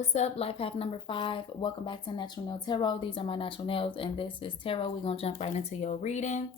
What's up, life hack number 5? Welcome back to Natural Nail Tarot. These are my natural nails, and this is tarot. We're gonna jump right into your reading.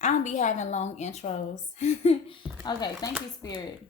I don't be having long intros. Okay, thank you, Spirit,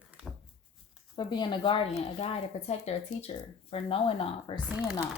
for being a guardian, a guide, a protector, a teacher, for knowing all, for seeing all.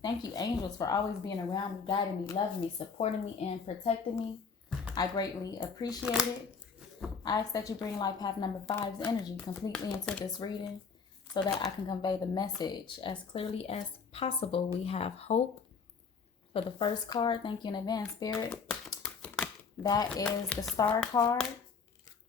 Thank you, angels, for always being around me, guiding me, loving me, supporting me, and protecting me. I greatly appreciate it. I ask that you bring life hack number 5's energy completely into this reading, so that I can convey the message as clearly as possible. We have hope for the first card. Thank you in advance, Spirit. That is the Star card.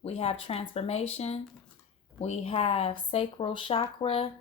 We have transformation. We have sacral chakra.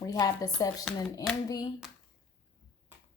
We have deception and envy.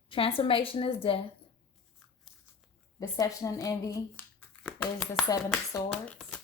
Transformation is death. Deception and envy is the 7 of Swords.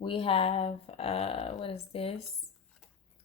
We have, what is this?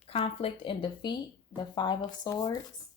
Conflict and defeat, the 5 of Swords.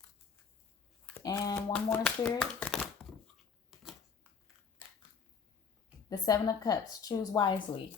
And one more, Spirit. The 7 of Cups, choose wisely.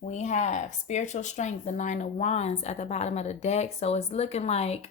We have spiritual strength, the 9 of Wands at the bottom of the deck. So it's looking like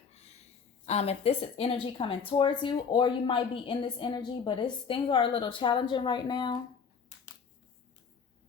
if this is energy coming towards you, or you might be in this energy, but things are a little challenging right now.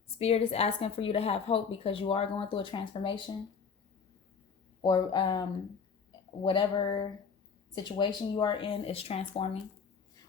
Spirit is asking for you to have hope because you are going through a transformation, or whatever situation you are in is transforming.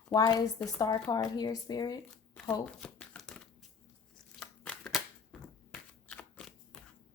Why is the Star card here, Spirit? Hope.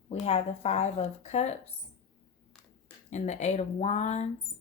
We have the 5 of Cups and the 8 of Wands.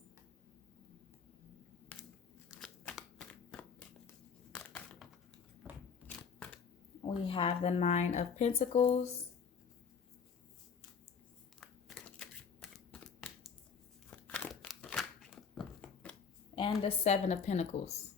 We have the 9 of Pentacles. And the 7 of Pentacles.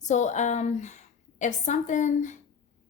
So, if something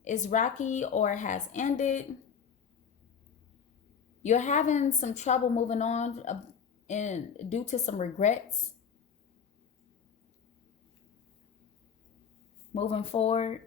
is rocky or has ended, you're having some trouble moving on due to some regrets. Moving forward.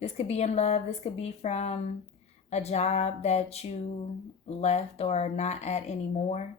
This could be in love. This could be from a job that you left or are not at anymore.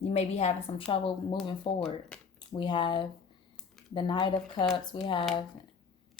You may be having some trouble moving forward. We have the Knight of Cups. We have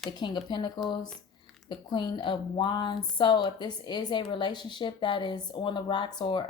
the King of Pentacles, the Queen of Wands. So if this is a relationship that is on the rocks or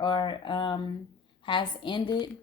has ended,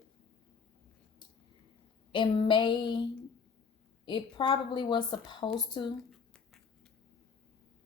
it probably was supposed to.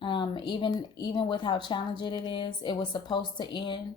Even with how challenging it is, it was supposed to end.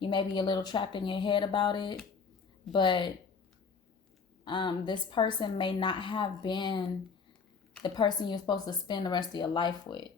You may be a little trapped in your head about it, but this person may not have been the person you're supposed to spend the rest of your life with.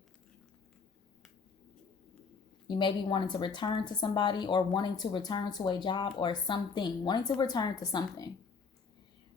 You may be wanting to return to somebody, or wanting to return to a job or something, wanting to return to something.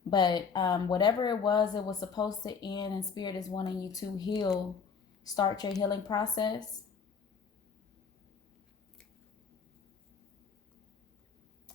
But whatever it was supposed to end, and Spirit is wanting you to heal. Start your healing process.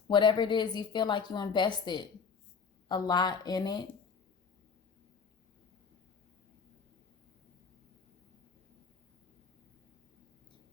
Whatever it is, you feel like you invested a lot in it.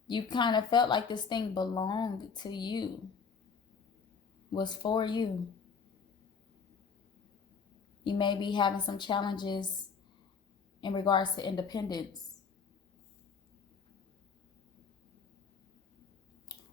You kind of felt like this thing belonged to you, was for you. You may be having some challenges in regards to independence.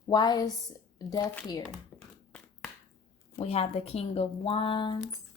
Why is death here? We have the King of Wands.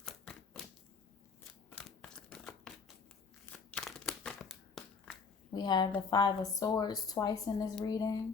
We have the 5 of Swords twice in this reading.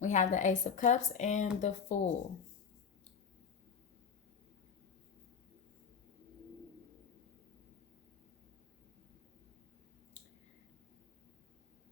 We have the Ace of Cups and the Fool.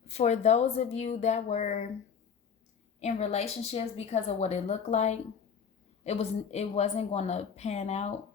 For those of you that were in relationships because of what it looked like, it wasn't going to pan out.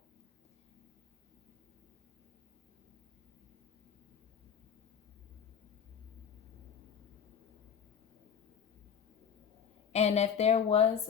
And if there was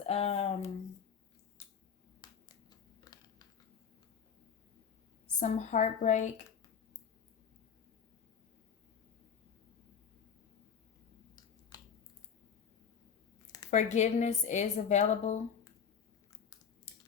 some heartbreak, forgiveness is available.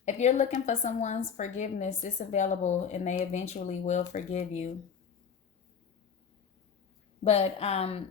If you're looking for someone's forgiveness, it's available and they eventually will forgive you. But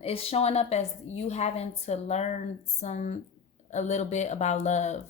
it's showing up as you having to learn a little bit about love.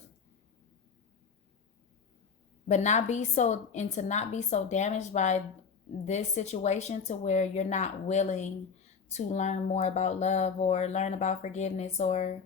But not be so damaged by this situation to where you're not willing to learn more about love or learn about forgiveness or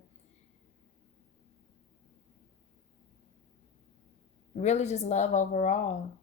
really just love overall.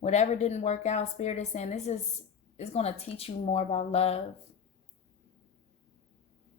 Whatever didn't work out, Spirit is saying this is going to teach you more about love.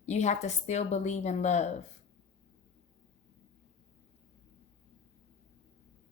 You have to still believe in love.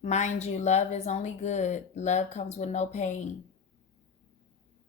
Mind you, love is only good. Love comes with no pain.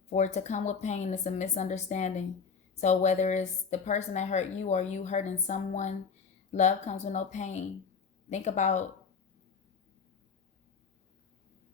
For it to come with pain, it's a misunderstanding. So whether it's the person that hurt you or you hurting someone, love comes with no pain. Think about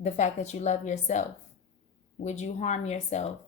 the fact that you love yourself. Would you harm yourself?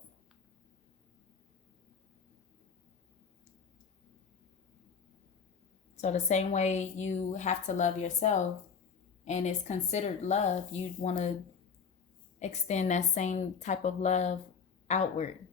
So the same way you have to love yourself and it's considered love, you'd want to extend that same type of love outward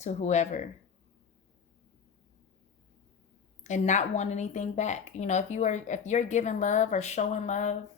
to whoever. And not want anything back. You know, if you're giving love or showing love,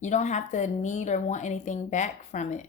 you don't have to need or want anything back from it.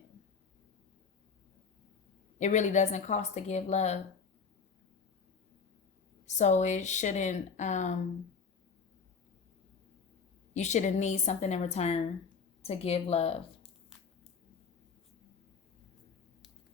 It really doesn't cost to give love. So it shouldn't you shouldn't need something in return to give love.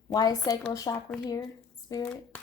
Why is sacral chakra here, Spirit?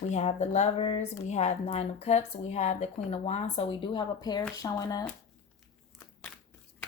We have the Lovers, we have Nine of Cups, we have the Queen of Wands. So we do have a pair showing up.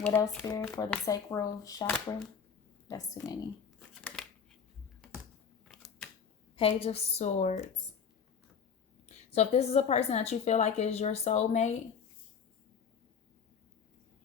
What else, Spirit, for the sacral chakra? That's too many. Page of Swords. So if this is a person that you feel like is your soulmate,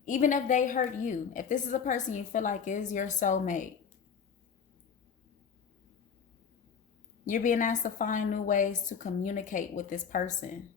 even if they hurt you, if this is a person you feel like is your soulmate, you're being asked to find new ways to communicate with this person.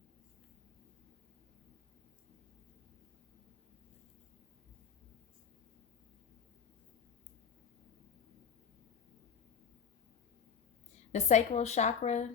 The sacral chakra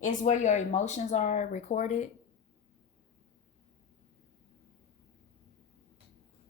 is where your emotions are recorded.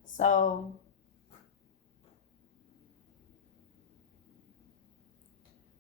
So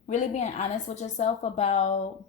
really being honest with yourself about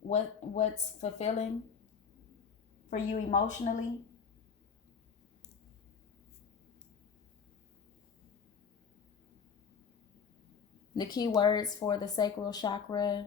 what's fulfilling for you emotionally. The key words for the sacral chakra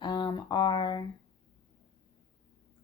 are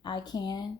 I can.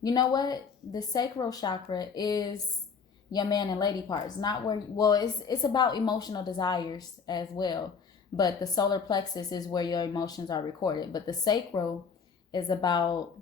You know what? The sacral chakra is your man and lady parts. Not where, well, it's about emotional desires as well. But the solar plexus is where your emotions are recorded. But the sacral is about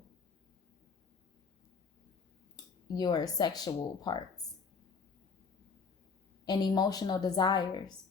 your sexual parts and emotional desires.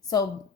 So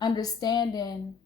understanding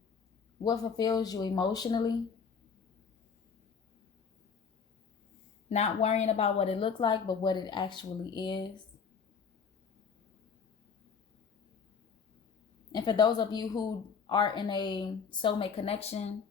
what fulfills you emotionally, not worrying about what it looks like, but what it actually is. And for those of you who are in a soulmate connection,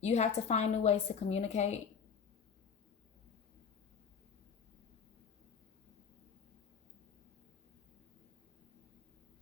you have to find new ways to communicate.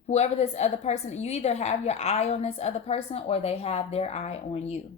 Whoever this other person, you either have your eye on this other person or they have their eye on you.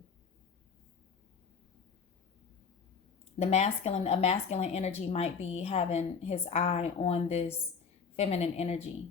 A masculine energy might be having his eye on this feminine energy.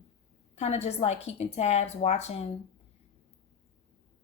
kind of just like keeping tabs, watching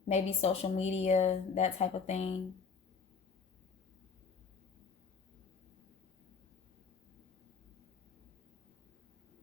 maybe social media, that type of thing.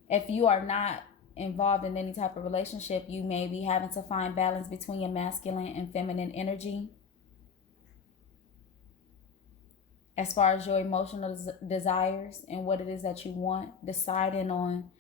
If you are not involved in any type of relationship, you may be having to find balance between your masculine and feminine energy as far as your emotional desires and what it is that you want, deciding on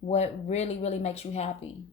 what really, really makes you happy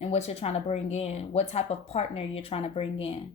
and what you're trying to bring in, what type of partner you're trying to bring in.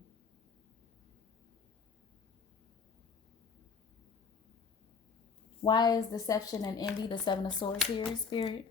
Why is deception and envy the Seven of Swords here, Spirit?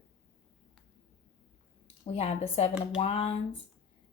We have the Seven of Wands,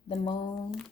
the Moon.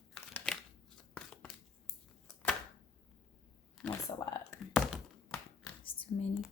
That's a lot. It's too many.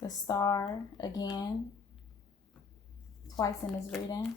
The Star again, twice in this reading.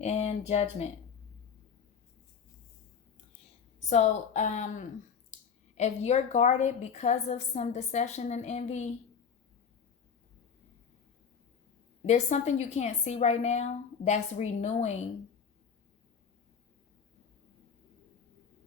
And Judgment. So, if you're guarded because of some deception and envy, there's something you can't see right now that's renewing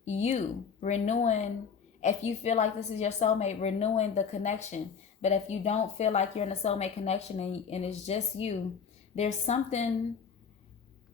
you, renewing, if you feel like this is your soulmate, renewing the connection. But if you don't feel like you're in a soulmate connection and it's just you, there's something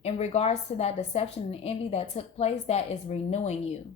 in regards to that deception and envy that took place that is renewing you.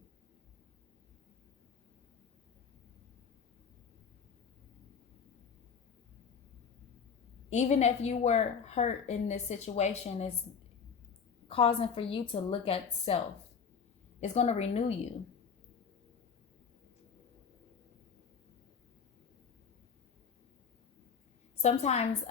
Even if you were hurt in this situation, it's causing for you to look at self. It's going to renew you. Sometimes,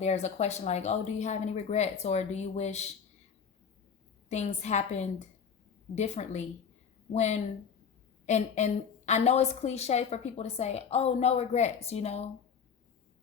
there's a question like, oh, do you have any regrets? Or do you wish things happened differently? And I know it's cliche for people to say, oh, no regrets,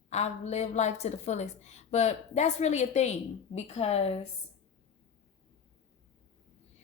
I've lived life to the fullest. But that's really a thing, because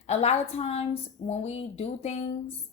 a lot of times when we do things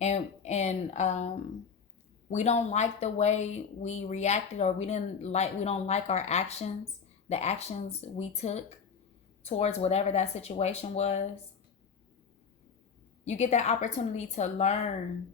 and we don't like the way we reacted, or we don't like our actions, the actions we took towards whatever that situation was, you get that opportunity to learn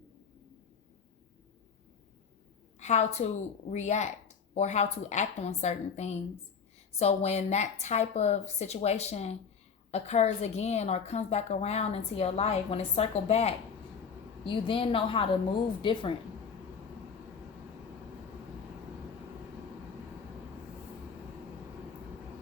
how to react or how to act on certain things. So when that type of situation occurs again or comes back around into your life, when it's circled back, you then know how to move different.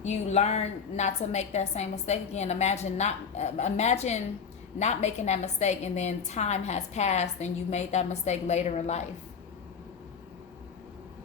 You learn not to make that same mistake again. Imagine not making that mistake, and then time has passed and you made that mistake later in life.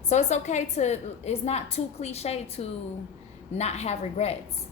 So it's okay it's not too cliche to not have regrets.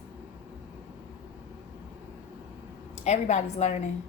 Everybody's learning.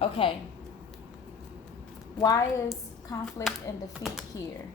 Okay. Why is conflict and defeat here?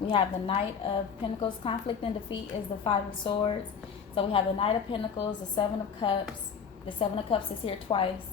We have the Knight of Pentacles. Conflict and defeat is the Five of Swords. So we have the Knight of Pentacles, the Seven of Cups. The Seven of Cups is here twice.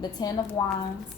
The Ten of Wands.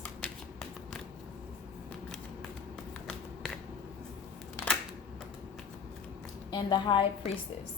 And the High Priestess.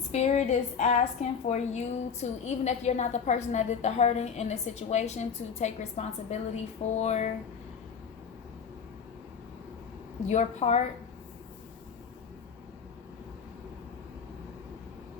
Spirit is asking for you to, even if you're not the person that did the hurting in the situation, to take responsibility for your part.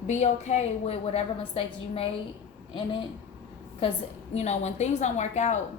Be okay with whatever mistakes you made in it. Because, when things don't work out,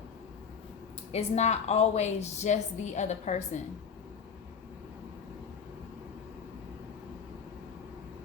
it's not always just the other person.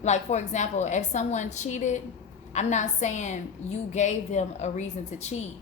Like, for example, if someone cheated, I'm not saying you gave them a reason to cheat.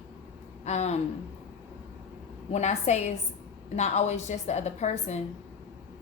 When I say it's not always just the other person,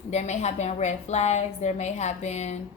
there may have been red flags. There may have been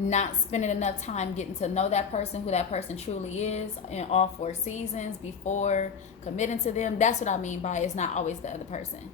not spending enough time getting to know that person, who that person truly is in all 4 seasons before committing to them. That's what I mean by it's not always the other person.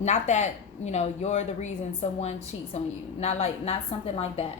Not that, you're the reason someone cheats on you. Not something like that.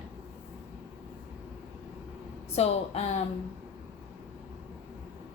So,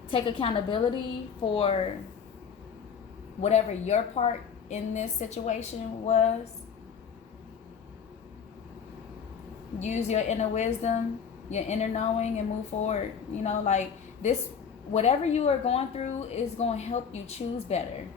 take accountability for whatever your part in this situation was. Use your inner wisdom, your inner knowing, and move forward. This, whatever you are going through is going to help you choose better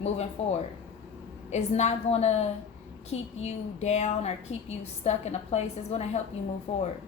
moving forward. It's not going to keep you down or keep you stuck in a place. It's going to help you move forward.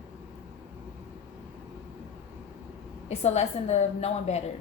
It's a lesson of knowing better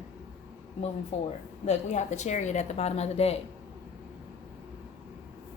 moving forward. Look, we have the Chariot at the bottom of the deck.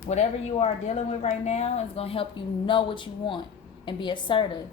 Whatever you are dealing with right now is going to help you know what you want and be assertive.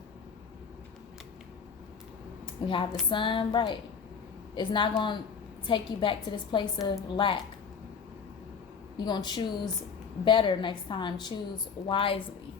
We have the Sun, right? It's not going to take you back to this place of lack. You're going to choose better next time. Choose wisely.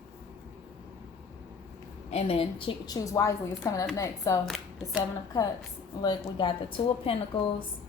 And then choose wisely is coming up next. So the 7 of Cups. Look, we got the 2 of Pentacles,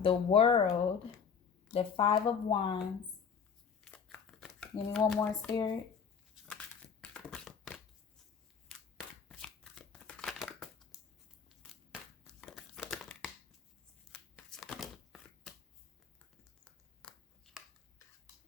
the World, the 5 of Wands. Give me one more, Spirit.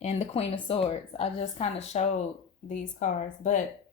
And the Queen of Swords. I just kind of showed these cards, but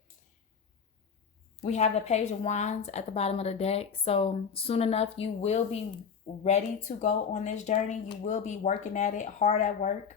we have the Page of Wands at the bottom of the deck. So soon enough, you will be ready to go on this journey. You will be working at it, hard at work.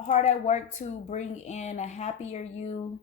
Hard at work to bring in a happier you,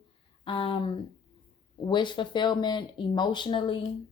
wish fulfillment emotionally.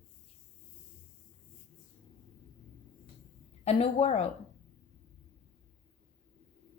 A new world.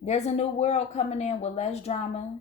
There's a new world coming in with less drama.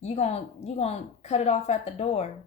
You're gonna cut it off at the door.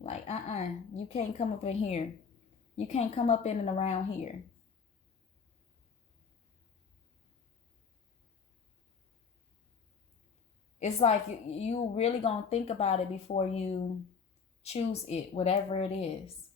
Like, you can't come up in here. You can't come up in and around here. It's like you really gonna think about it before you choose it, whatever it is.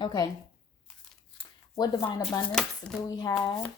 Okay. What divine abundance do we have?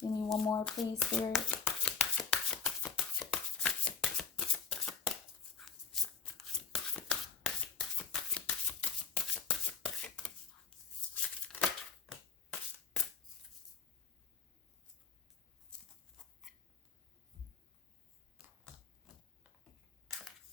Give me one more, please, Spirit.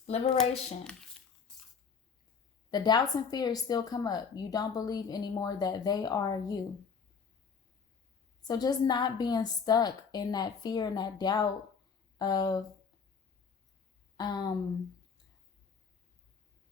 Liberation. The doubts and fears still come up. You don't believe anymore that they are you. So just not being stuck in that fear and that doubt of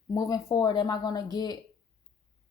moving forward. Am I going to get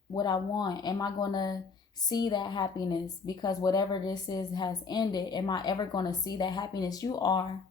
what I want? Am I going to see that happiness? Because whatever this is has ended. Am I ever going to see that happiness? You are.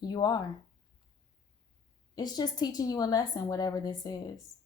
You are. It's just teaching you a lesson, whatever this is.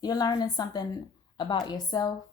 You're learning something about yourself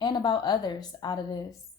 and about others out of this.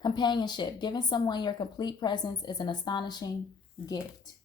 Companionship. Giving someone your complete presence is an astonishing gift.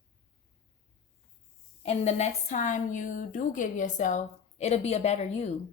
And the next time you do give yourself, it'll be a better you.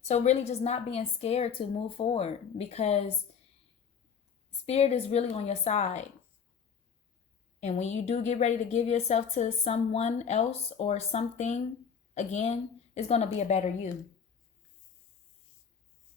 So really just not being scared to move forward, because Spirit is really on your side. And when you do get ready to give yourself to someone else or something, again, it's going to be a better you.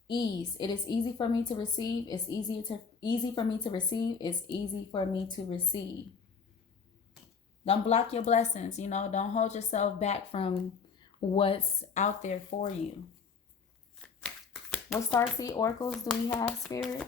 Ease. It is easy for me to receive. It's easy for me to receive. It's easy for me to receive. Don't block your blessings. Don't hold yourself back from what's out there for you. What starseed oracles do we have, Spirit?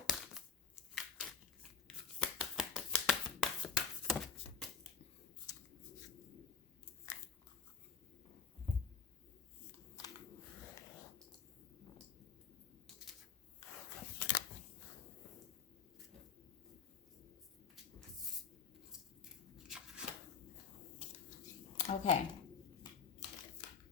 Okay.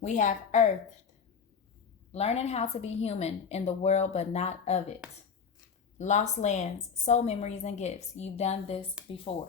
We have earth, learning how to be human in the world but not of it. Lost lands, soul memories and gifts. You've done this before.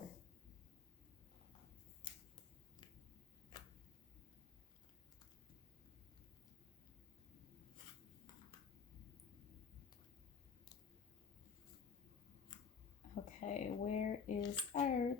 Okay, where is earth?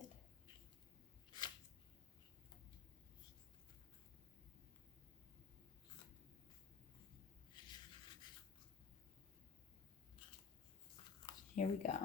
Here we go.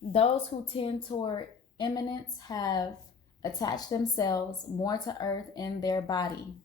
Those who tend toward imminence have attached themselves more to earth in their body.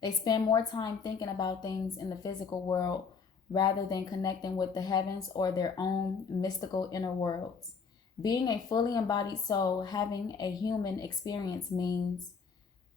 They spend more time thinking about things in the physical world rather than connecting with the heavens or their own mystical inner worlds. Being a fully embodied soul, having a human experience means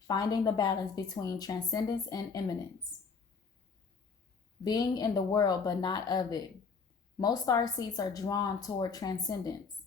finding the balance between transcendence and immanence. Being in the world but not of it. Most star seeds are drawn toward transcendence.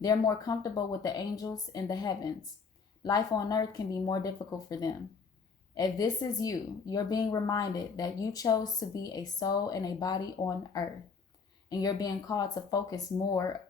They're more comfortable with the angels in the heavens. Life on earth can be more difficult for them. If this is you, you're being reminded that you chose to be a soul and a body on earth, and you're being called to focus more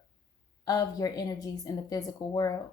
of your energies in the physical world,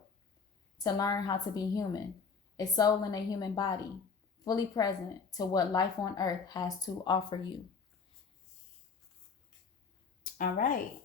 to learn how to be human, a soul in a human body, fully present to what life on earth has to offer you. All right.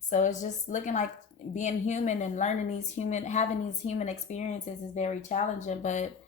So it's just looking like being human and learning having these human experiences is very challenging, but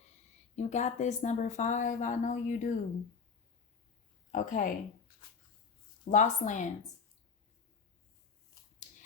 you got this, number 5. I know you do. Okay. Lost lands.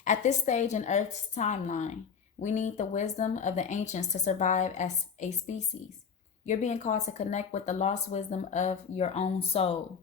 At this stage in Earth's timeline, we need the wisdom of the ancients to survive as a species. You're being called to connect with the lost wisdom of your own soul.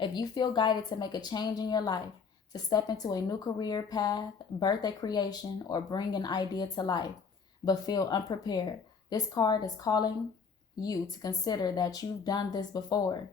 If you feel guided to make a change in your life, to step into a new career path, birth a creation, or bring an idea to life, but feel unprepared, this card is calling you to consider that you've done this before.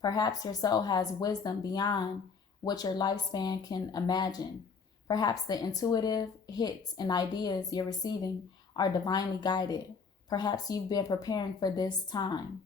Perhaps your soul has wisdom beyond what your lifespan can imagine. Perhaps the intuitive hits and ideas you're receiving are divinely guided. Perhaps you've been preparing for this time.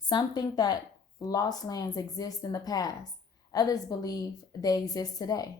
Some think that lost lands exist in the past. Others believe they exist today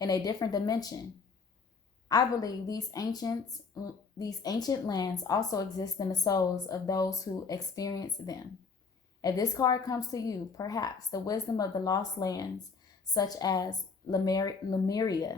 in a different dimension. I believe these ancient lands also exist in the souls of those who experience them. If this card comes to you, perhaps the wisdom of the lost lands, such as Lemuria,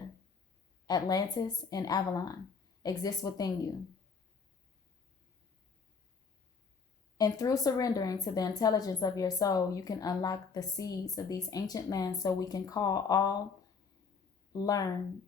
Atlantis, and Avalon, exists within you. And through surrendering to the intelligence of your soul, you can unlock the seeds of these ancient lands so we can all learn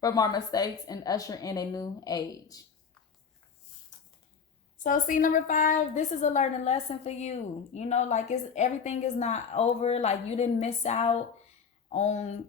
from our mistakes and usher in a new age. So see, number 5, this is a learning lesson for you. You know, like everything is not over. Like you didn't miss out on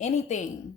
anything.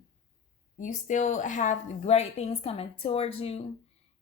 You still have great things coming towards you.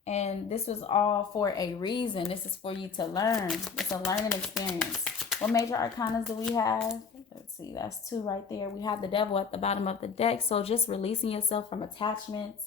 And this was all for a reason. This is for you to learn. It's a learning experience. What major arcanas do we have? Let's see, that's 2 right there. We have the devil at the bottom of the deck. So just releasing yourself from attachments.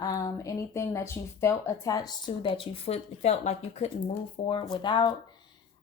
Anything that you felt attached to that you felt like you couldn't move forward without.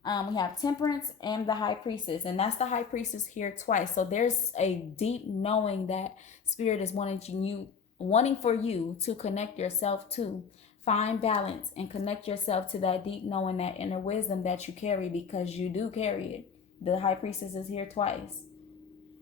We have Temperance and the High Priestess, and that's the High Priestess here twice. So there's a deep knowing that Spirit is wanting for you to connect yourself to. Find balance and connect yourself to that deep knowing, that inner wisdom that you carry, because you do carry it. The High Priestess is here twice.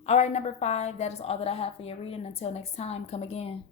All right, number 5, that is all that I have for your reading. Until next time, come again.